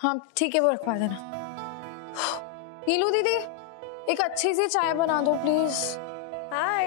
हाँ ठीक है, वो रखवा देना। नीलू दीदी, एक अच्छी सी चाय बना दो प्लीज। हाय।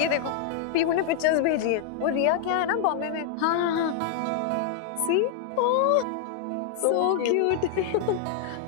ये देखो, पीहू ने पिक्चर्स भेजी है। वो रिया क्या है ना बॉम्बे में। हाँ हाँ हाँ। सी सो क्यूट।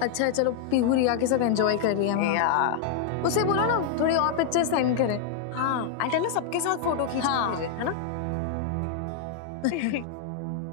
अच्छा चलो, पीहू रिया के साथ एंजॉय कर रही है। उसे बोलो ना थोड़ी और पिक्चर सेंड करे। हाँ, आई टेल सबके साथ फोटो खींच के भेजे, है ना।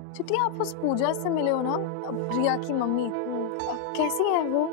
चिट्टी, आप उस पूजा से मिले हो ना, रिया की मम्मी, कैसी है वो?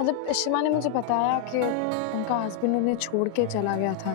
मतलब शिमा ने मुझे बताया कि उनका हस्बैंड उन्हें छोड़ के चला गया था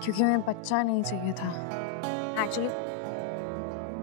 क्योंकि उन्हें बच्चा नहीं चाहिए था। एक्चुअली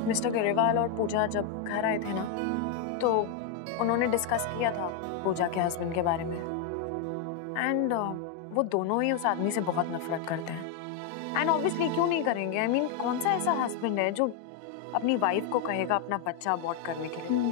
मिस्टर गरेवाल और पूजा जब घर आए थे ना, तो उन्होंने डिस्कस किया था पूजा के हस्बैंड के बारे में, एंड वो दोनों ही उस आदमी से बहुत नफरत करते हैं। एंड ऑब्वियसली क्यों नहीं करेंगे? आई मीन कौन सा ऐसा हस्बैंड है जो अपनी वाइफ को कहेगा अपना बच्चा अबॉर्ट करने के लिए?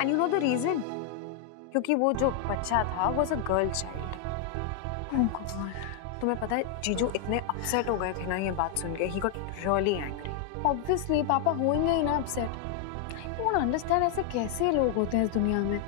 And you know the reason, क्योंकि वो जो बच्चा था वाज अ गर्ल चाइल्ड। तुम्हें पता है जीजू इतने अपसेट हो गए थे ना ये बात सुन के, he got really angry. Obviously पापा होंगे ही ना अपसेट। आई डोंट अंडरस्टैंड, ऐसे कैसे लोग होते हैं इस दुनिया में।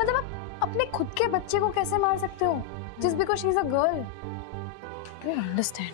मतलब आप अपने खुद के बच्चे को कैसे मार सकते हो just because she is a girl? I don't understand.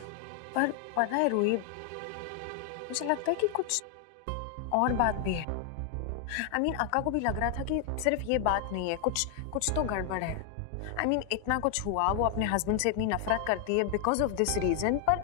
पर पता है रूही, मुझे लगता है कि कुछ और बात भी है। I mean, अक्का को भी लग रहा था कि सिर्फ ये बात नहीं है, कुछ तो गड़बड़ है। I mean, इतना कुछ हुआ, वो अपने हस्बैंड से इतनी नफरत करती है बिकॉज ऑफ दिस रीजन, पर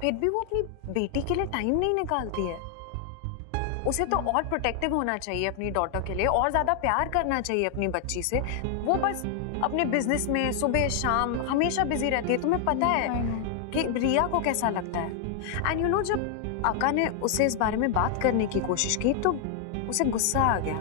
फिर भी वो अपनी बेटी के लिए टाइम नहीं निकालती है। उसे तो और प्रोटेक्टिव होना चाहिए अपनी डॉटर के लिए, और ज्यादा प्यार करना चाहिए अपनी बच्ची से। वो बस अपने बिजनेस में सुबह शाम हमेशा बिजी रहती है। तुम्हें पता है कि रिया को कैसा लगता है? एंड यू नो, जब अक्का ने उसे इस बारे में बात करने की कोशिश की तो उसे गुस्सा आ गया।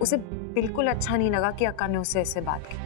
उसे बिल्कुल अच्छा नहीं लगा कि अक्का ने उससे ऐसे बात की,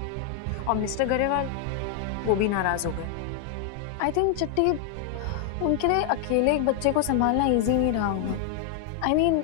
और मिस्टर गरेवाल वो भी नाराज हो गए। आई थिंक चिट्टी, उनके लिए अकेले एक बच्चे को संभालना इजी नहीं रहा होगा। आई मीन,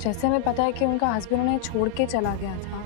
जैसे हमें पता है कि उनका हस्बैंड उन्हें छोड़ के चला गया था,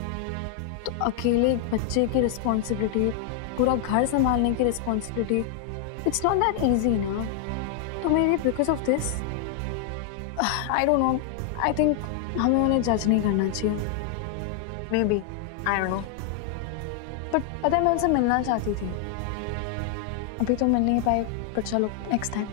तो अकेले एक बच्चे की रिस्पॉन्सिबिलिटी, पूरा घर संभालने की responsibility, it's not that easy ना। तो may be because of this, I don't know, I think हमें उन्हें जज नहीं करना चाहिए। May be, I don't know. But पता है, मैं उनसे मिलना चाहती थी। अभी तो मिल नहीं पाए, पर चलो नेक्स्ट टाइम।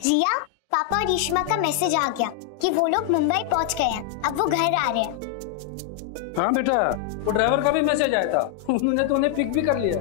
रिया, पापा और रीशमा का मैसेज आ गया कि वो लोग मुंबई पहुंच गए हैं। अब वो घर आ रहे हैं। हाँ बेटा, वो ड्राइवर का भी मैसेज आया था, उन्होंने तो उन्हें पिक भी कर लिया।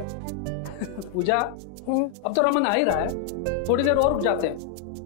पूजा, अब तो रमन आ ही रहा है, थोड़ी देर और रुक जाते हैं,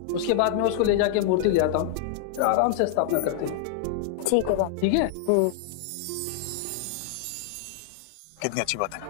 उसके बाद मैं उसको ले जाके मूर्ति ले आता हूँ, फिर आराम से स्थापना करते हैं। ठीक है बाप। ठीक है। कितनी अच्छी बात है ना,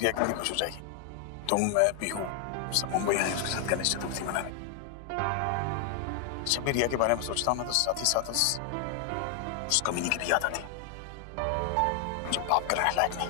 रिया कितनी खुश हो जाएगी। तुम, मैं, पीहू सब मुंबई आए उसके साथ गणेश चतुर्थी मनाने। जब भी रिया के बारे में सोचता हूँ ना, तो साथ ही साथ उस कमीनी की भी याद आती, जो बाप का रहने लायक नहीं।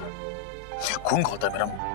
खून होता है मेरा।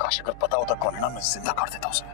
काश अगर पता होता कौन है ना, मैं जिंदा कर देता उसे।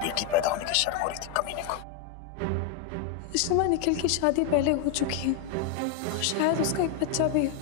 बेटी पैदा होने की शर्म हो रही थी कमीने को। शिमा, निखिल की शादी पहले हो चुकी है और शायद उसका एक बच्चा भी है।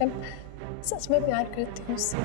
मैं सच में प्यार करती हूँ उससे।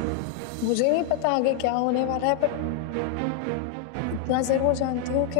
मुझे नहीं पता आगे क्या होने वाला है, पर इतना जरूर जानती हूँ कि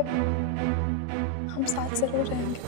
हम साथ जरूर रहेंगे।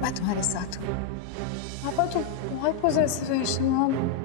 मैं तुम्हारे साथ हूँ। पापा तो बहुत पॉजिटिव है शिमा, हम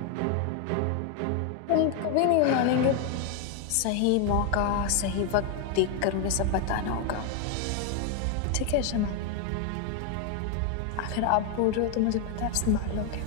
कभी नहीं मानेंगे। सही मौका, सही वक्त देखकर उन्हें सब बताना होगा। ठीक है शिमा, अगर आप बोल रहे हो तो मुझे पता है आप संभाल लोगे।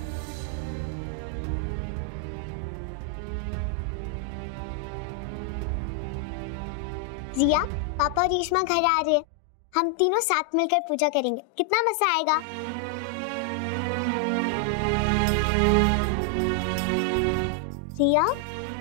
रिया, पापा और रीशमा घर आ रहे हैं। हम तीनों साथ मिलकर पूजा करेंगे। कितना मजा आएगा। रिया,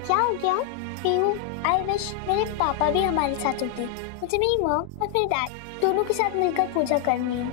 क्या हो गया? पीहू, आई विश मेरे पापा भी हमारे साथ होते। मुझे मेरी मॉम और मेरे डैड दोनों के साथ मिलकर पूजा करनी है।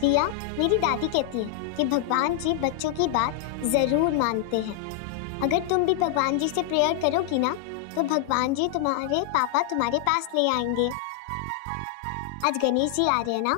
रिया, मेरी दादी कहती है कि भगवान जी बच्चों की बात जरूर मानते हैं। अगर तुम भी भगवान जी से प्रेयर करोगी ना, तो भगवान जी तुम्हारे पापा तुम्हारे पास ले आएंगे। आज गणेश जी आ रहे हैं ना,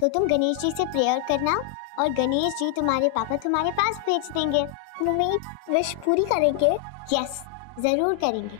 तो तुम गणेश जी से प्रेयर करना और गणेश जी तुम्हारे पापा तुम्हारे पास भेज देंगे। मम्मी, विश पूरी करेंगे? यस, जरूर करेंगे।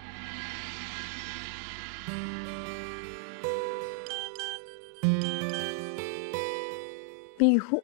पीहू।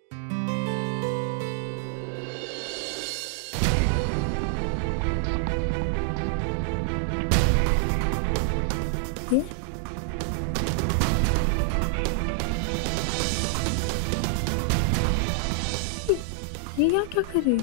ये यहाँ क्या कर रही है?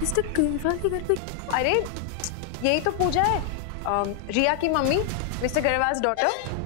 मिस्टर ग्रेवाल के घर पे? अरे यही तो पूजा है, रिया की मम्मी, मिस्टर ग्रेवाल्स डॉटर।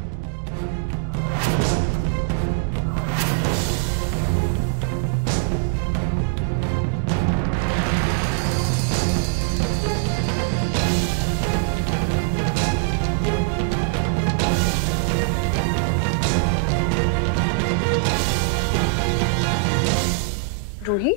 रूही,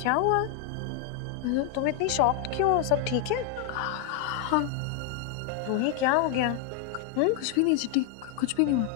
क्या हुआ? तुम इतनी शॉक्ड क्यों हो? सब ठीक है? हाँ। रूही क्या हो गया? कुछ भी नहीं चिट्टी, कुछ भी नहीं हुआ।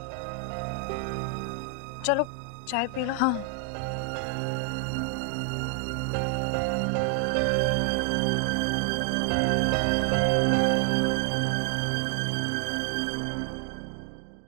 चलो चाय पी लो। हाँ।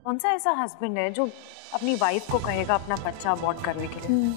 कौन सा ऐसा हस्बैंड है जो अपनी वाइफ को कहेगा अपना बच्चा अबॉर्ट करने के लिए?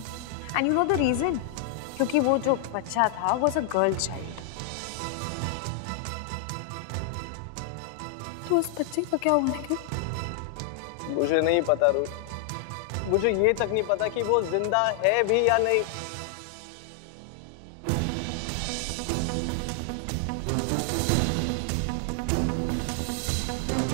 And you know the reason? क्योंकि वो जो बच्चा था वो वाज अ गर्ल चाइल्ड। तो उस बच्चे का क्या होने के? मुझे नहीं पता रूही, मुझे ये तक नहीं पता कि वो जिंदा है भी या नहीं।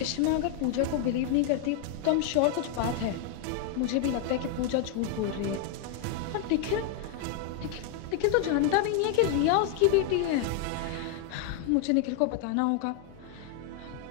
इश्मा अगर पूजा को बिलीव नहीं करती तो हम श्योर कुछ बात है। मुझे भी लगता है कि पूजा झूठ बोल रही है। और निखिल निखिल तो जानता नहीं है कि रिया उसकी बेटी है। मुझे निखिल को बताना होगा।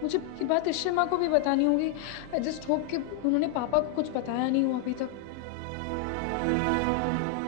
मुझे ये बात इश्मा को भी बतानी होगी। आई जस्ट होप कि उन्होंने पापा को कुछ बताया नहीं हो अभी तक।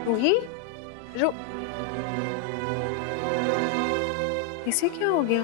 रूही, इसे क्या हो गया?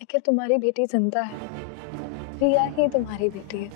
निखिल तुम्हारी बेटी जिंदा है, रिया ही तुम्हारी बेटी है।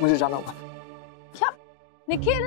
मुझे जाना होगा। क्या निखिल?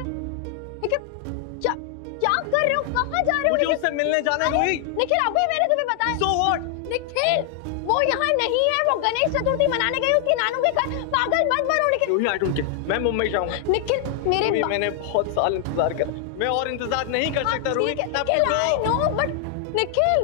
निखिल क्या क्या कर रहे हो? कहाँ जा रहे हो? मुझे उससे मिलने जाना है रूही। निखिल अभी मैंने तुम्हें बताया। So what? निखिल वो यहाँ नहीं है, वो गणेश चतुर्थी मनाने गई उसकी नानू के घर। पागल मत बनो Nikhil. Ruhi I don't care, मैं मुंबई जाऊंगा। निखिल मेरे मैंने बहुत साल इंतजार करा, मैं और इंतजार नहीं कर सकता Ruhi. Nikhil I know but Nikhil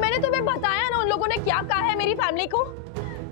मैंने तुम्हें बताया ना उन लोगों ने क्या कहा है मेरी फैमिली को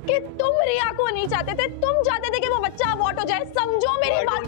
कि तुम रिया को नहीं चाहते थे, तुम चाहते थे कि वो बच्चा अबॉर्ट हो जाए। समझो मेरी बात।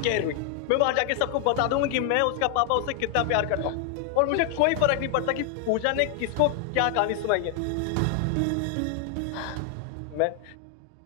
मैं वहां जाके सबको बता दूंगा कि मैं उसका पापा उससे कितना प्यार करता हूँ और मुझे कोई फर्क नहीं पड़ता कि पूजा ने किसको क्या कहानी सुनाई है।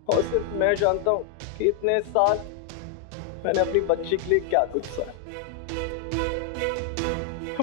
और सिर्फ मैं जानता हूँ कि इतने साल मैंने अपनी बच्ची के लिए क्या कुछ सहा।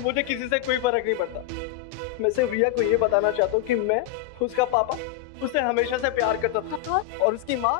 मुझे किसी से कोई फर्क नहीं पड़ता। मैं सिर्फ रिया को ये बताना चाहता हूँ कि मैं उसका पापा उससे हमेशा से प्यार करता था और उसकी माँ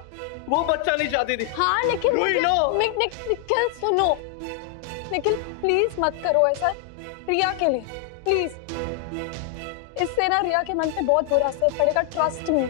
वो बच्चा नहीं चाहती थी। हाँ निखिल निखिल सुनो निखिल प्लीज मत करो ऐसा रिया के लिए प्लीज। इससे ना रिया के मन पे बहुत बुरा असर पड़ेगा, ट्रस्ट मी।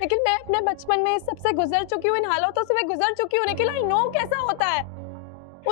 लेकिन मैं अपने बचपन में इस सबसे गुजर चुकी हूँ, इन हालातों से मैं गुजर चुकी हूँ निखिल। आई नो कैसा होता है।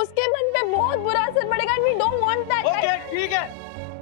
उसके मन पे बहुत बुरा असर पड़ेगा and we don't want that. Okay ठीक है,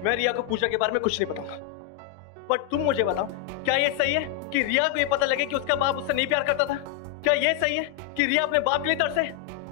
मैं रिया को पूजा के बारे में कुछ नहीं बताऊंगा, पर तुम मुझे बताओ क्या ये सही है कि रिया को ये पता लगे कि उसका बाप उससे नहीं प्यार करता था? क्या ये सही है कि रिया अपने बाप के लिए तरसे?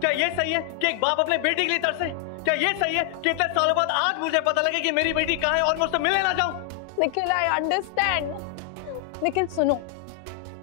क्या ये सही है कि एक बाप अपने बेटे के लिए तरसे? क्या ये सही है कि इतने सालों बाद आज मुझे पता लगे कि मेरी बेटी कहाँ है और मैं उससे मिलने ना जाऊं? Nikhil I understand. निखिल सुनो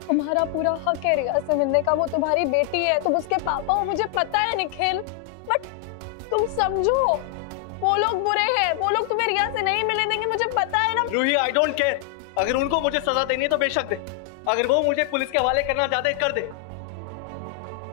तुम्हारा पूरा हक है रिया से मिलने का, वो तुम्हारी बेटी है, तुम उसके पापा हो, मुझे पता है निखिल। बट तुम समझो वो लोग बुरे हैं, वो लोग तुम्हें रिया से नहीं मिलने देंगे, मुझे पता है ना। रूही आई डोंट केयर, अगर उनको मुझे सजा देनी है तो बेशक दे, अगर वो मुझे पुलिस के हवाले करना चाहते हैं कर दे,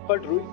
बट रूही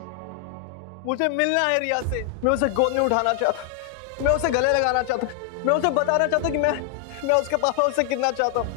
मुझे मिलना है रिया से। मैं उसे गोद में उठाना चाहता, मैं उसे गले लगाना चाहता, मैं उसे बताना चाहता कि मैं उसके पापा उससे कितना चाहता हूँ।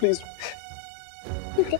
प्लीज ठीक है,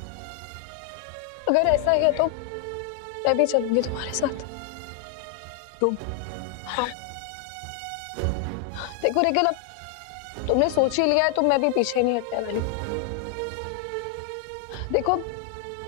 अगर ऐसा है तो मैं भी चलूंगी तुम्हारे साथ। तुम? हाँ। देखो निखिल अब तुमने सोच ही लिया है तो मैं भी पीछे नहीं हटने वाली। देखो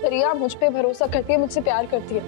रिया मुझ पे भरोसा करती है, मुझसे प्यार करती है,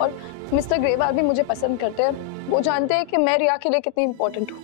और मिस्टर ग्रेवाल भी मुझे पसंद करते हैं। वो जानते हैं कि मैं रिया के लिए कितनी इम्पोर्टेंट हूँ,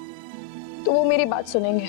तो वो मेरी बात सुनेंगे।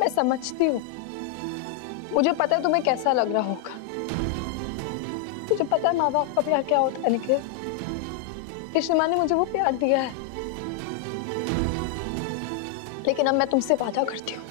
मैं समझती हूँ, मुझे पता है तुम्हें कैसा लग रहा होगा, मुझे पता है माँ बाप का प्यार क्या होता है। निखिल, कृष्णा ने मुझे वो प्यार दिया है, लेकिन अब मैं तुमसे वादा करती हूँ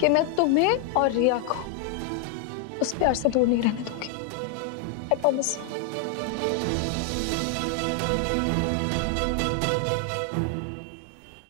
कि मैं तुम्हें और रिया को उस प्यार से दूर नहीं रहने दूंगी। I promise।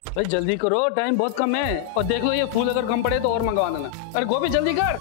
भाई जल्दी करो, टाइम बहुत कम है। और देख लो ये फूल अगर कम पड़े तो और मंगवा लेना। अरे गोभी जल्दी कर।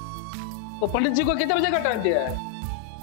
वो पंडित जी को कितने बजे का टाइम दिया है?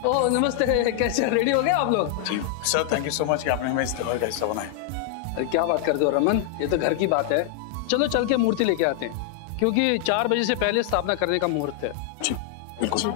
ओह नमस्ते, कैसे रेडी हो गए आप लोग? जी sir, thank you so much कि आपने हमें इस त्योहार का हिस्सा बनाया। अरे क्या बात करते हो रमन, ये तो घर की बात है। चलो चल के मूर्ति लेके आते हैं, क्योंकि 4 बजे से पहले स्थापना करने का मुहूर्त है। जी बिल्कुल।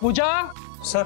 पूजा सर,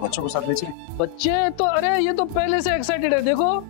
बच्चों को साथ ले चलिए। बच्चे तो, अरे ये तो पहले से एक्साइटेड है, देखो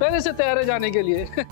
पहले से तैयार है जाने के लिए।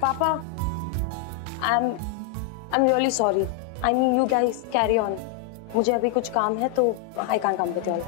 पापा, I'm really sorry. I mean you guys carry on. मुझे अभी कुछ काम है तो I can't come with you all.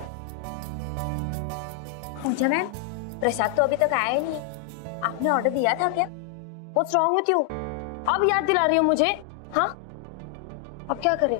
Pooja ma'am, प्रसाद तो अभी तक आया ही नहीं, आपने ऑर्डर दिया था क्या? What's wrong with you? अब याद दिला रही हो मुझे? हाँ? अब क्या करें?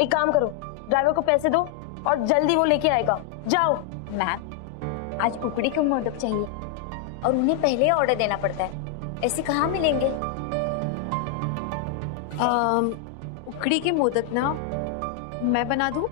एक काम करो, ड्राइवर को पैसे दो और जल्दी वो लेके आएगा। जाओ। मैम, आज उकड़ी के मोदक चाहिए और उन्हें पहले ऑर्डर देना पड़ता है, ऐसे कहाँ मिलेंगे? उखड़ी के मोदक ना मैं बना दूं?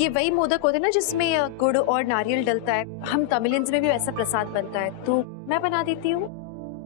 ये वही मोदक होते हैं ना जिसमें गुड़ और नारियल डलता है। हम तमिलियंस में भी वैसा प्रसाद बनता है, तो मैं बना देती हूँ।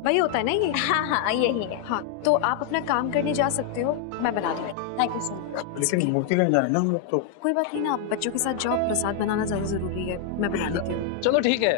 वही होता है ना ये? हाँ हाँ यही है। हाँ, तो आप अपना काम करने जा सकते हो, मैं बना दूंगी। Thank you so much. लेकिन मूर्ति लेने जा रहे हैं ना हम लोग तो। कोई बात नहीं ना, आप बच्चों के साथ जाओ, प्रसाद बनाना ज्यादा जरूरी है, मैं बना देती हूँ। चलो ठीक है,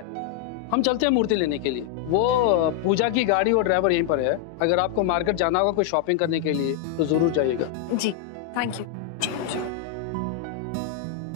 हम चलते हैं मूर्ति लेने के लिए। वो पूजा की गाड़ी और ड्राइवर यहीं पर है। अगर आपको मार्केट जाना होगा कोई शॉपिंग करने के लिए तो जरूर जाइएगा। जी थैंक यू।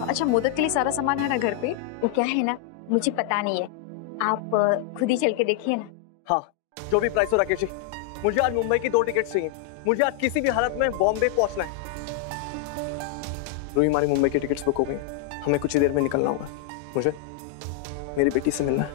अच्छा, मोदक के लिए सारा सामान है ना घर पे? वो क्या है ना, मुझे पता नहीं है, आप खुद ही चल के देखिए ना। हाँ, जो भी प्राइस हो राकेश जी, मुझे आज मुंबई की 2 टिकट्स चाहिए। मुझे आज किसी भी हालत में बॉम्बे पहुंचना है। रूही, हमारी मुंबई की टिकट्स बुक हो गई, हमें कुछ ही देर में निकलना होगा। मुझे मेरी बेटी से मिलना है।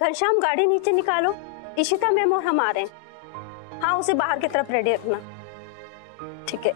घनश्याम, गाड़ी नीचे निकालो, इशिता मैम और हम आ रहे हैं। हाँ, उसे बाहर की तरफ रेडी रखना। ठीक है।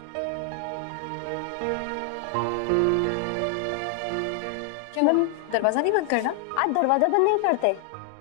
क्या मैम, दरवाजा नहीं बंद करना? आज दरवाजा बंद नहीं करते,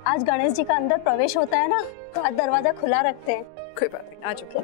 आज गणेश जी का अंदर प्रवेश होता है ना, तो आज दरवाजा खुला रखते हैं। कोई बात नहीं, आ जाओ।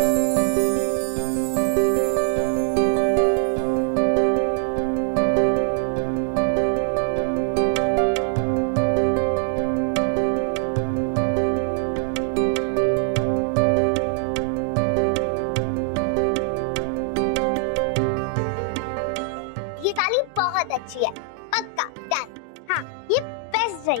ये ताली बहुत अच्छी है, पक्का डन। हाँ, ये बेस्ट रही।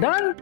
डन?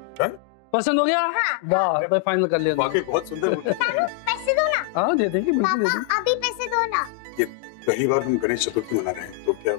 पसंद हो गया? वाह, भाई फाइनल कर लिया। वाकई बहुत सुंदर मूर्ति है। पैसे दो ना। हाँ दे देंगे, बिल्कुल दे पापा, अभी पैसे दो ना। ये पहली बार हम गणेश चतुर्थी मना रहे हैं, तो क्या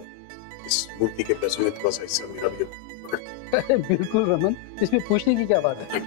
इस मूर्ति के पैसों में थोड़ा सा हिस्सा मेरा भी है? बिल्कुल रमन, इसमें पूछने की क्या बात है।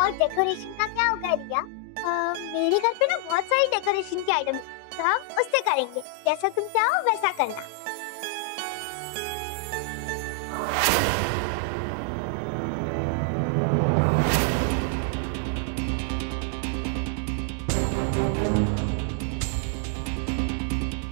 और डेकोरेशन का क्या होगा रिया? मेरे घर पे ना बहुत सारी डेकोरेशन की आइटम, तो हम उससे करेंगे। जैसा तुम चाहो वैसा करना।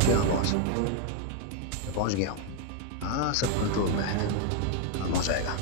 क्या बॉस, मैं पहुंच गया हूँ। हाँ, सब कंट्रोल में है, काम हो जाएगा।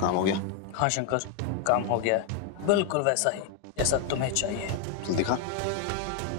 काम हो गया? हाँ शंकर, काम हो गया है, बिल्कुल वैसा ही जैसा तुम्हें चाहिए। चल दिखा।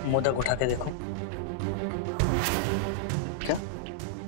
मोदक उठा के देखो। क्या?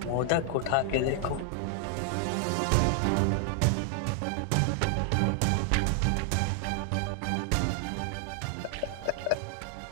मोदक उठा के देखो।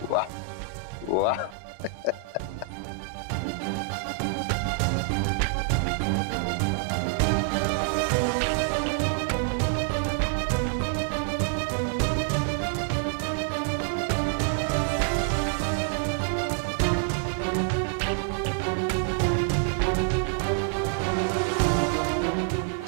वाह वाह।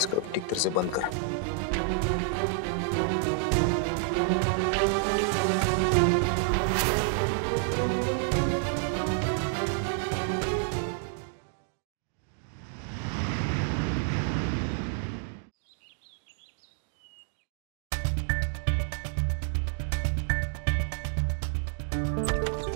इसको ठीक तरह से बंद कर।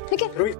ठीक है रूही,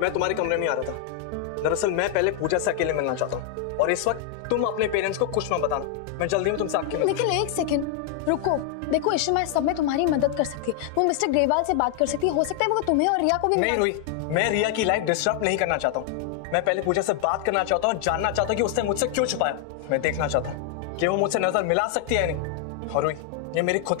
मैं तुम्हारे कमरे में आ रहा था। दरअसल मैं पहले पूजा से अकेले मिलना चाहता हूँ और इस वक्त तुम अपने पेरेंट्स को कुछ मत बताना। मैं जल्दी में तुमसे आके मिलूंगा। लेकिन एक सेकंड रुको, देखो इश्मा इस सब में तुम्हारी मदद कर सकती है, वो मिस्टर ग्रेवाल से बात कर सकती है, हो सकता है वो तुम्हें और रिया को भी। नहीं रूही, मैं रिया की लाइफ डिस्टर्ब नहीं करना चाहता हूँ। मैं पहले पूजा से बात करना चाहता हूँ, जानना चाहता हूँ कि उसने मुझसे क्यों छुपाया। मैं देखना चाहता हूँ कि वो मुझसे नजर मिला सकती है या नहीं। और रूही, ये मेरी खुद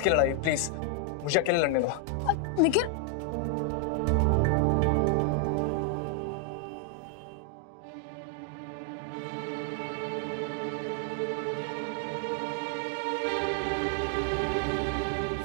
की लड़ाई, प्लीज मुझे अकेले लड़ने दो। लेकिन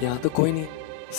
यहाँ तो कोई नहीं,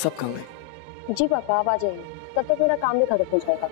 सब कहाँ गए? जी पापा आप आ जाइए, तब तक मेरा काम भी खत्म हो जाएगा।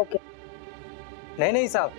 ओके। नहीं साहब,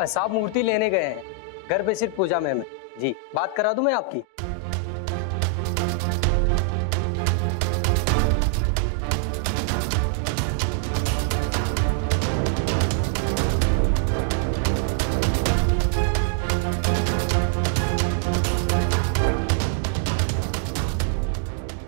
साहब मूर्ति लेने गए हैं, घर पे सिर्फ पूजा मैम है। जी बात करा दूं मैं आपकी?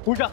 पूजा,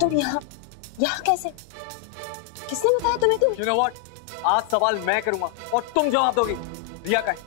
तुम यहाँ कैसे? किसने बताया तुम्हें? तुम You know what? आज सवाल मैं करूंगा और तुम जवाब दोगी। रिया का है?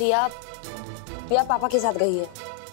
रिया पापा के साथ गई है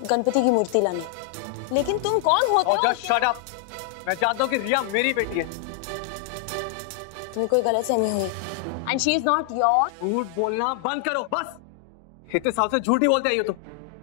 गणपति की मूर्ति लाने। लेकिन तुम कौन होते हो? Just shut up. मैं जानता हूँ कि रिया मेरी बेटी है। तुम्हें कोई गलतफहमी हुई। And she is not yours. झूठ बोलना बंद करो बस। इतने साल से झूठ ही बोलते आई हो तुम।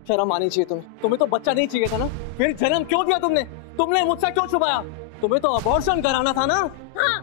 शर्म आनी चाहिए तुम्हें। तुम्हें तो बच्चा नहीं चाहिए था ना? फिर जन्म क्यों दिया तुमने? तुमने मुझसे क्यों छुपाया? तुम्हें तो अबॉर्शन कराना था ना? हाँ,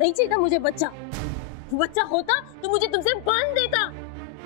नहीं चाहिए था मुझे बच्चा। बच्चा होता तो मुझे तुमसे बांध देता।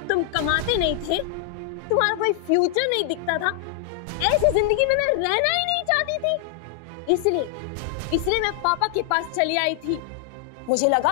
तुम कमाते नहीं थे, तुम्हारा कोई फ्यूचर नहीं दिखता था। ऐसी जिंदगी में मैं रहना ही नहीं चाहती थी। इसलिए मैं पापा के पास चली आई थी। मुझे लगा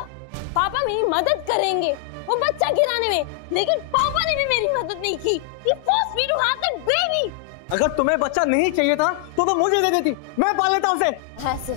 पापा मेरी मदद करेंगे वो बच्चा गिराने में, लेकिन पापा ने भी मेरी मदद नहीं की। He forced me to have that baby. अगर तुम्हें बच्चा नहीं चाहिए था तो मुझे दे देती, मैं पाल लेता उसे। ऐसे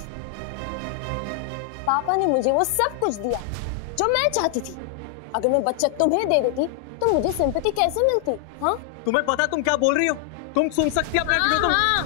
पापा ने मुझे वो सब कुछ दिया जो मैं चाहती थी। अगर मैं बच्चा तुम्हें दे देती तो मुझे सिंपैथी कैसे मिलती? हाँ? तुम्हें पता तुम क्या बोल रही हो? तुम सुन सकती हो अपना वीडियो? तुम हाँ।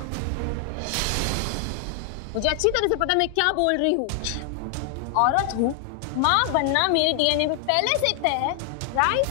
मुझे अच्छी तरह से पता मैं क्या बोल रही हूँ। औरत हूँ, माँ बनना मेरे डीएनए में पहले से तय है, राइट?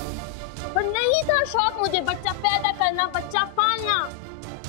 पर नहीं था शौक मुझे बच्चा पैदा करना, बच्चा पालना।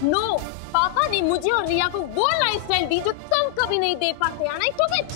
नो, पापा ने मुझे और रिया को वो लाइफस्टाइल दी जो तुम कभी नहीं दे पाते। आना टू इट।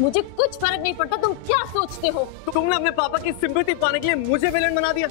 मुझे कुछ फर्क नहीं पड़ता तुम क्या सोचते हो। तुमने अपने पापा की सिंपैथी पाने के लिए मुझे विलेन बना दिया।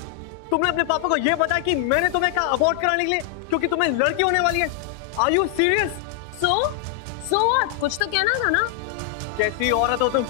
तुमने अपने पापा को ये बताया कि मैंने तुम्हें कहा अबॉर्ट कराने के लिए क्योंकि तुम्हें लड़की होने वाली है। Are you serious? So what? कुछ तो कहना था ना। कैसी औरत हो तुम?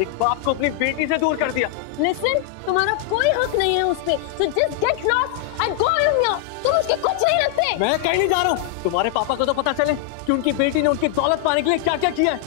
एक बाप को अपनी बेटी से दूर कर दिया। Listen, तुम्हारा कोई हक नहीं है उस पे। So just get lost and go from here. तुम उसके कुछ नहीं लगते। मैं कहीं नहीं जा रहा हूँ। तुम्हारे पापा को तो पता चले कि उनकी बेटी ने उनकी दौलत पाने के लिए क्या क्या किया है।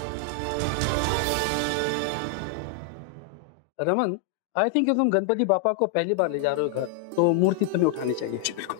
रमन, आई थिंक तुम गणपति बापा को पहली बार ले जा रहे हो घर, तो मूर्ति तुम्हें उठानी चाहिए। जी बिल्कुल।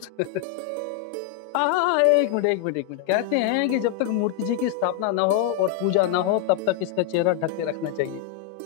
हाँ, एक मिनट। कहते हैं कि जब तक मूर्ति जी की स्थापना न हो और पूजा न हो तब तक इसका चेहरा ढक के रखना चाहिए।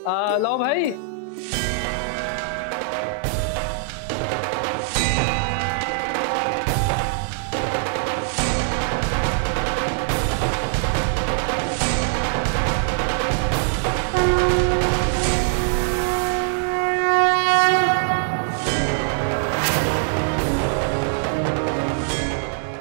लो भाई।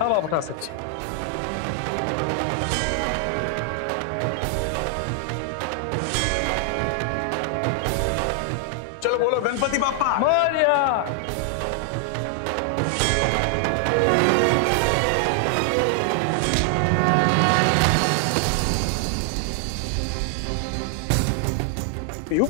अब आप उठा सकते हैं। चलो बोलो गणपति बाप्पा मोरिया। पीयू,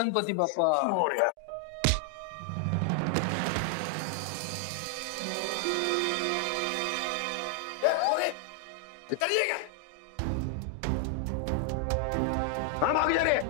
गणपति बापा। चलिएगा। हम आगे जा रहे हैं।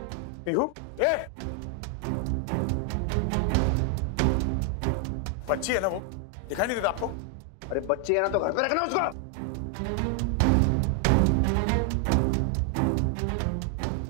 पीहू, बच्ची है ना वो, दिखाई नहीं देता आपको? अरे बच्ची है ना तो घर पे रखना उसको।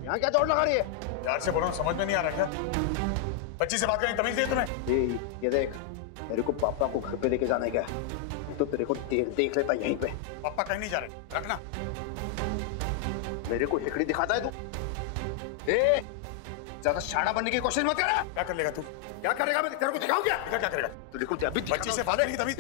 यहाँ क्या चोट लगा रही है? यार से बोलो, समझ में नहीं आ रहा क्या? बच्ची से बात करने तमीज नहीं है तुम्हें? ये देख, मेरे को पापा को घर पे लेके जाना है क्या? तो तेरे को देख लेता यहीं पे। पापा कहीं नहीं जा रहे, रखना। मेरे को हिकड़ी दिखाता है तू? ज्यादा शाड़ा बनने की कोशिश मत कर। क्या कर लेगा तू? क्या करेगा? मैं तेरे को दिखाऊं क्या? क्या करेगा? तू देखो अभी बच्ची से बात नहीं तमीज।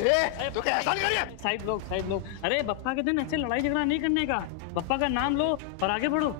तो क्या ऐसा नहीं करिए? साइड लोग। अरे बप्पा के दिन ऐसे लड़ाई झगड़ा नहीं करने का। बप्पा का नाम लो और आगे बढ़ो।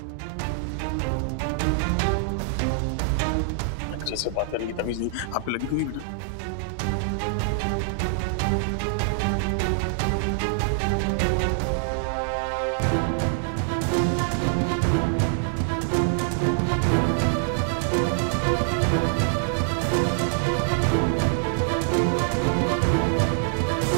बच्ची से बात करने की तमीज नहीं आपको लगी? क्यों बेटा?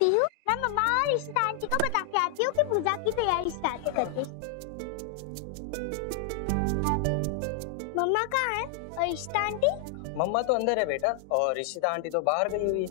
पीहू, मैं मम्मा और ईशिता आंटी को बता के आती हूँ कि पूजा की तैयारी स्टार्ट करते। मम्मा कहाँ है और ईशिता आंटी? मम्मा तो अंदर है बेटा और ईशिता आंटी तो बाहर गई हुई है।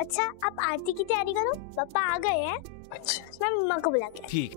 अच्छा, आप आरती की तैयारी करो, पापा आ गए हैं। अच्छा, मैं मम्मा को बुला के। ठीक।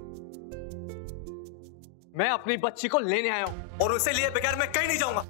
मैं अपनी बच्ची को लेने आया हूँ और उसे लिए बगैर मैं कहीं नहीं जाऊंगा।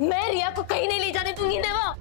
मैं रिया को कहीं नहीं ले जाने दूंगी देवा।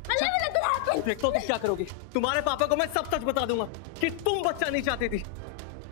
देखो तुम क्या करोगी। तुम्हारे पापा को मैं सब सच बता दूंगा कि तुम बच्चा नहीं चाहती थी।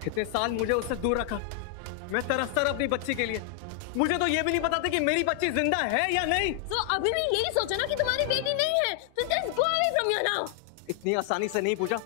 कितने साल मुझे उससे दूर रखा। मैं तरसता रहा अपनी बच्ची के लिए। मुझे तो ये भी नहीं पता था कि मेरी बच्ची जिंदा है या नहीं। तो अभी भी यही सोचो ना कि तुम्हारी बेटी नहीं है, तो just go away from here now। इतनी आसानी से नहीं पूछा।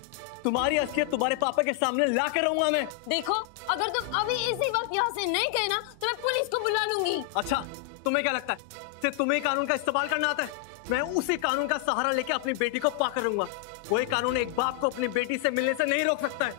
तुम्हारी असलियत तुम्हारे पापा के सामने ला कर रहूंगा मैं। देखो, अगर तुम अभी इसी वक्त यहाँ से नहीं गए ना तो मैं पुलिस को बुला लूंगी। अच्छा, तुम्हें क्या लगता है सिर्फ तुम्हें कानून का इस्तेमाल करना आता है? मैं उसी कानून का सहारा लेके अपनी बेटी को पाकर रहूंगा। वही कानून एक बाप को अपनी बेटी से मिलने से नहीं रोक सकता है।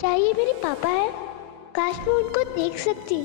क्या ये मेरे पापा है? काश मैं उनको देख सकती।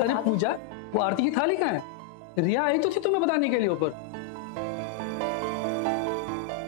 अरे पूजा, वो आरती की थाली कहाँ है? रिया आई तो थी तुम्हें बताने के लिए ऊपर।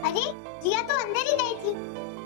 अरे रिया तो अंदर ही गई थी,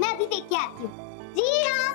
मैं अभी देख के आती हूँ। रिया!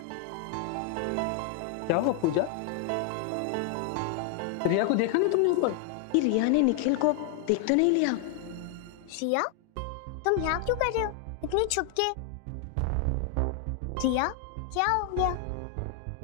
क्या हुआ पूजा? रिया को देखा नहीं तुमने ऊपर? रिया ने निखिल को देख तो नहीं लिया? रिया, तुम यहाँ क्यों कर रहे हो इतनी छुप के? रिया, क्या हो गया?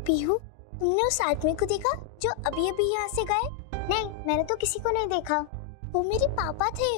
पीहू, तुमने उस आदमी को देखा जो अभी अभी यहाँ से गए? नहीं, मैंने तो किसी को नहीं देखा। वो मेरे पापा थे।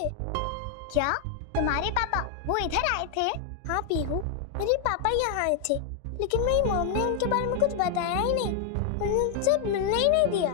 क्या? तुम्हारे पापा? वो इधर आए थे? हाँ पीहू, मेरे पापा यहाँ आए थे, लेकिन मेरी मॉम ने उनके बारे में कुछ बताया ही नहीं। उन्हें उनसे मिलने ही नहीं दिया।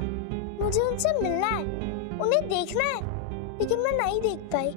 मुझे उनसे मिलना है, उन्हें देखना है, लेकिन मैं नहीं देख पाई।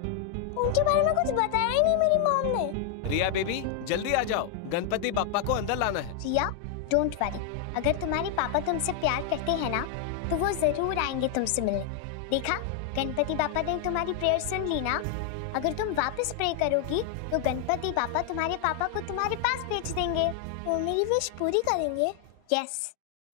उनके बारे में कुछ बताया ही नहीं मेरी मॉम ने। रिया बेबी, जल्दी आ जाओ, गणपति बाप्पा को अंदर लाना है। रिया, डोंट वरी, अगर तुम्हारे पापा तुमसे प्यार करते हैं ना तो वो जरूर आएंगे तुमसे मिलने। देखा, गणपति बापा ने तुम्हारी प्रेयर सुन ली ना। अगर तुम वापस प्रे करोगी तो गणपति बापा तुम्हारे पापा को तुम्हारे पास भेज देंगे। वो मेरी विश पूरी करेंगे। यस।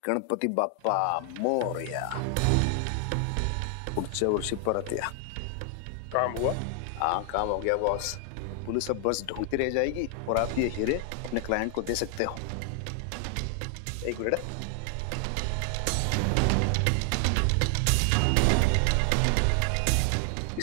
गणपति बाप्पा मोरया। पुढच्या वर्षी परत या। काम हुआ? हाँ, काम हो गया बॉस। पुलिस अब बस ढूंढती रह जाएगी और आप ये हीरे अपने क्लाइंट को दे सकते हो। एक मिनट।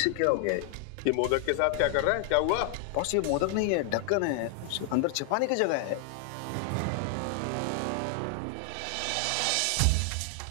इसे क्या हो गया है? ये मोदक के साथ क्या कर रहा है? क्या हुआ? बॉस, ये मोदक नहीं है, ढक्कन है, अंदर छिपाने की जगह है।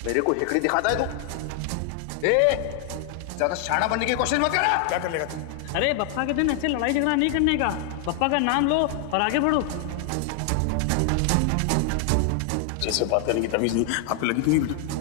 मेरे को हेकड़ी दिखाता है तू? ज्यादा शाना बनने की कोशिश मत कर। क्या कर लेगा तू? अरे बप्पा के दिन ऐसे लड़ाई झगड़ा नहीं करने का। बप्पा का नाम लो और आगे बढ़ो। जैसे बात करने की तमीज नहीं आपको लगी तो नहीं बेटा?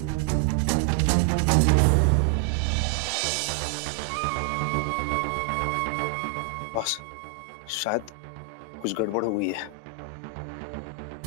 बॉस, शायद कुछ गड़बड़ हो गई है।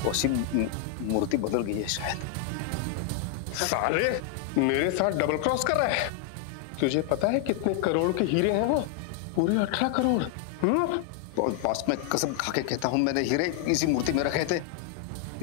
वैसी मूर्ति बदल गई है शायद। साले मेरे साथ डबल क्रॉस कर रहा है। तुझे पता है कितने करोड़ के हीरे हैं वो? पूरे 18 करोड़। बॉस, मैं कसम खा के कहता हूँ, मैंने हीरे इसी मूर्ति में रखे थे।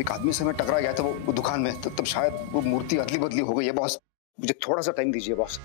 एक आदमी से मैं टकरा गया था वो दुकान में, तब शायद वो मूर्ति अदली बदली हो गई है। बॉस, मुझे थोड़ा सा टाइम दीजिए बॉस,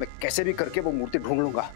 मैं कैसे भी करके वो मूर्ति ढूंढ लूंगा।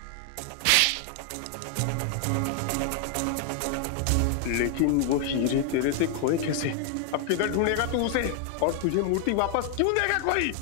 लेकिन वो हीरे तेरे से खोए कैसे? अब किधर ढूंढेगा तू उसे? और तुझे मूर्ति वापस क्यों देगा कोई?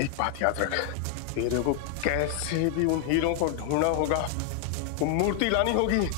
एक बात याद रख, तेरे को कैसे भी उन हीरों को ढूंढना होगा, वो मूर्ति लानी होगी।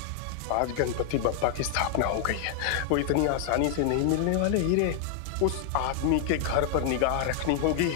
आज गणपति बप्पा की स्थापना हो गई है, वो इतनी आसानी से नहीं मिलने वाले हीरे। उस आदमी के घर पर निगाह रखनी होगी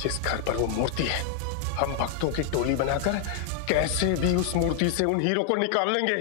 जिस घर पर वो मूर्ति है। हम भक्तों की टोली बनाकर कैसे भी उस मूर्ति से उन हीरो को निकाल लेंगे।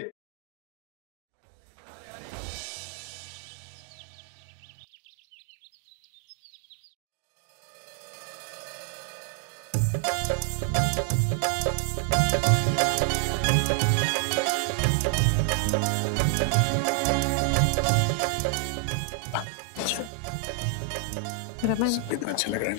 रमन, कितना अच्छा लग रहा है।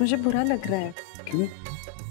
मुझे बुरा लग रहा है। क्यों?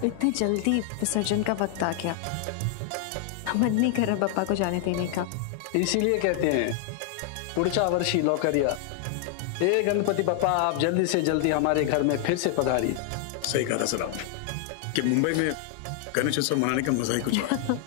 इतनी जल्दी विसर्जन का वक्त आ गया। मन नहीं कर रहा बप्पा को जाने देने का। इसीलिए कहते हैं पुढच्या वर्षी लौकरिया। ए गणपति बप्पा, आप जल्दी से जल्दी हमारे घर में फिर से पधारिए। सही कहा था सर आपने कि मुंबई में गणेश उत्सव मनाने का मजा ही कुछ और।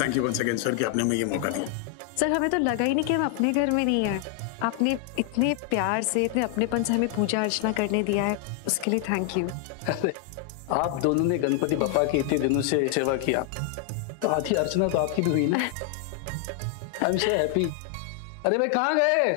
Thank you once again sir कि आपने हमें ये मौका दिया। सर, हमें तो लगा ही नहीं कि हम अपने घर में नहीं है। आपने इतने प्यार से, इतने अपनेपन से हमें पूजा अर्चना करने दिया है, उसके लिए थैंक यू। अरे आप दोनों ने गणपति बप्पा की इतने दिनों से सेवा किया, तो आधी अर्चना तो आपकी भी हुई ना। I am so happy. अरे भाई कहाँ गए?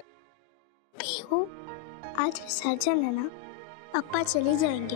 पीहू, आज विसर्जन है ना, पापा चले जाएंगे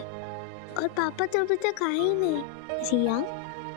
और पापा तो अभी तक आए ही नहीं। रिया,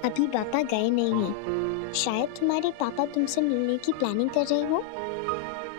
अभी पापा गए नहीं हैं। शायद तुम्हारे पापा तुमसे मिलने की प्लानिंग कर रहे हो।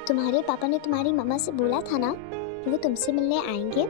तुम्हारे पापा ने तुम्हारी मम्मा से बोला था ना कि वो तुमसे मिलने आएंगे।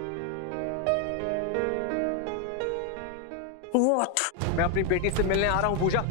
What? मैं अपनी बेटी से मिलने आ रहा हूँ पूजा।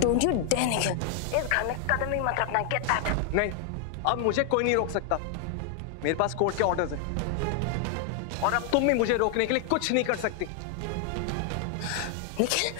Don't you dare निखिल, इस घर में कदम भी मत रखना, get that? नहीं, अब मुझे कोई नहीं रोक सकता। मेरे पास कोर्ट के ऑर्डर्स हैं और अब तुम भी मुझे रोकने के लिए कुछ नहीं कर सकती। निखिल,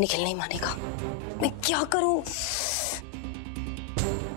निखिल नहीं मानेगा। मैं क्या करूं?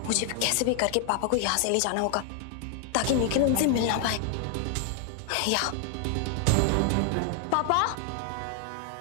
मुझे कैसे भी करके पापा को यहाँ से ले जाना होगा ताकि निखिल उनसे मिल ना पाए। या पापा,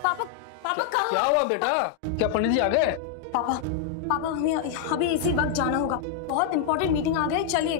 पापा, पापा कहाँ? क्या हुआ बेटा? क्या पंडित जी आ गए? पापा, पापा हमें अभी इसी वक्त जाना होगा। बहुत इंपॉर्टेंट मीटिंग आ गई, चलिए।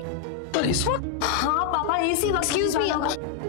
पर इस वक्त? हाँ पापा, इसी वक्त। एक्सक्यूज मी,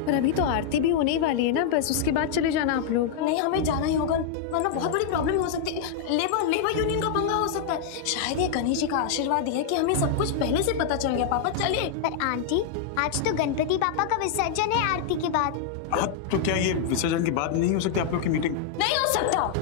पर अभी तो आरती भी होने ही वाली है ना, बस उसके बाद चले जाना आप लोग। नहीं, हमें जाना ही होगा, वरना बहुत बड़ी प्रॉब्लम हो सकती है। लेबर यूनियन का पंगा हो सकता है। शायद ये गणेश जी का आशीर्वाद है कि हमें सब कुछ पहले से पता चल गया। पापा चलिए। पर आंटी, आज तो गणपति पापा का विसर्जन है आरती के बाद। हाँ, तो क्या ये विसर्जन के बाद नहीं हो सकती आप लोग की मीटिंग? नहीं हो सकता।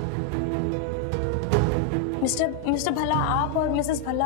मिस्टर भल्ला, आप और मिसेस भल्ला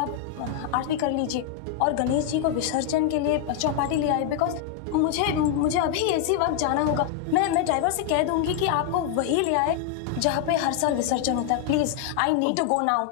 आरती कर लीजिए और गणेश जी को विसर्जन के लिए चौपाटी ले आए, बिकॉज मुझे अभी इसी वक्त जाना होगा। मैं ड्राइवर से कह दूंगी कि आपको वही ले आए जहाँ पे हर साल विसर्जन होता है। Please, I need to go now.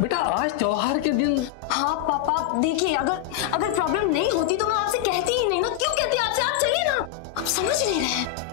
बेटा आज त्योहार के दिन। हाँ पापा, देखिए अगर प्रॉब्लम नहीं होती तो मैं आपसे कहती ही नहीं ना। क्यों कहती आपसे? आप चलिए ना, आप समझ नहीं रहे।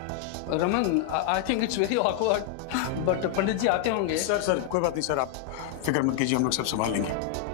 Raman, I think it's very awkward, but पंडित जी आते होंगे। सर कोई बात नहीं सर, आप फिक्र मत कीजिए, हम लोग सब संभाल लेंगे।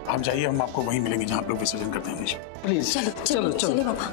आप जाइए, हम आपको वहीं मिलेंगे जहाँ आप लोग विसर्जन करते हैं हमेशा। प्लीज चलो पापा।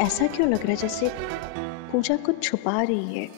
ऐसा क्यों लग रहा है जैसे पूजा कुछ छुपा रही है?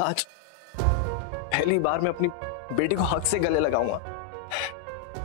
आज पहली बार मैं अपनी बेटी को हक से गले लगाऊंगा।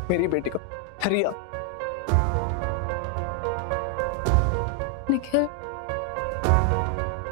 मेरी बेटी को, रिया। निखिल,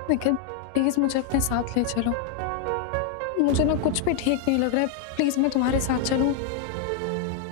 निखिल प्लीज मुझे अपने साथ ले चलो। मुझे ना कुछ भी ठीक नहीं लग रहा है, प्लीज मैं तुम्हारे साथ चलूं।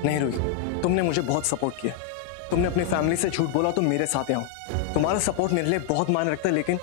नहीं रूही, तुमने मुझे बहुत सपोर्ट किया, तुमने अपनी फैमिली से झूठ बोला तो मेरे साथ आओ। तुम्हारा सपोर्ट मेरे लिए बहुत मायने रखता है, लेकिन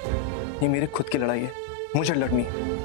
ये मेरे खुद की लड़ाई है, मुझे लड़नी है।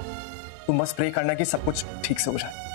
तुम बस प्रे करना कि सब कुछ ठीक से हो जाए।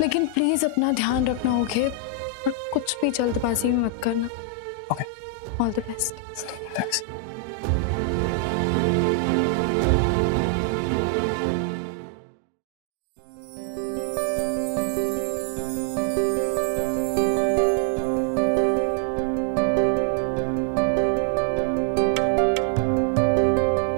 लेकिन प्लीज अपना ध्यान रखना, ओके? और कुछ भी जल्दबाजी में मत करना। Okay, all the best. Thanks.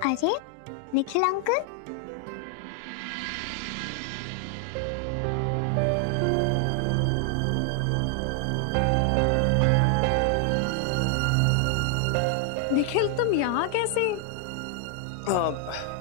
अरे निखिल अंकल, निखिल तुम यहाँ कैसे?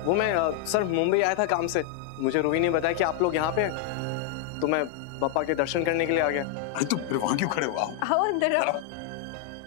वो मैं सर मुंबई आया था काम से, मुझे रूही ने बताया कि आप लोग यहाँ पे हैं, तो मैं पापा के दर्शन करने के लिए आ गया। अरे तुम फिर वहां क्यों खड़े हो? आओ अंदर आओ।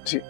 जी।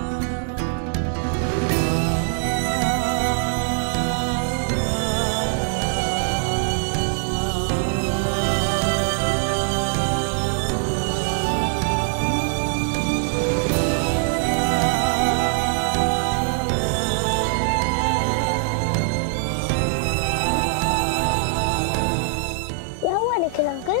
निखिल अंकल?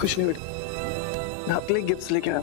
कुछ नहीं बेटा, मैं आपके लिए गिफ्ट्स लेके आया,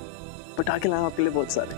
पटाखे लाया आपके लिए बहुत सारे।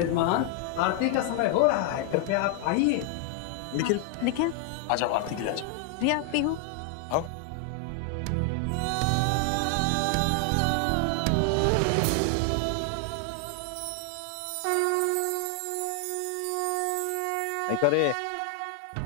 यजमान, आरती का समय हो रहा है, कृपया आप आइए। निखिल, निखिल आ जाओ, आरती के लिए आ जाओ। रिया, पीहू आओ। करे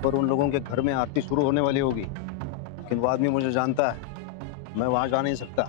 पर उन लोगों के घर में आरती शुरू होने वाली होगी, लेकिन वो आदमी मुझे जानता है, मैं वहां जा नहीं सकता।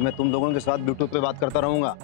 मैं तुम लोगों के साथ ब्लूटूथ पे बात करता रहूंगा।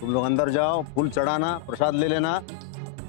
तुम लोग अंदर जाओ, फूल चढ़ाना, प्रसाद ले लेना,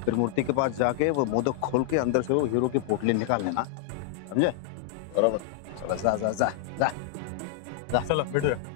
फिर मूर्ति के पास जाके वो मोदक खोल के अंदर से वो हीरो की पोटली निकाल लेना, समझे? बराबर। चलो जा जा जा जा जा। चलो बैठो।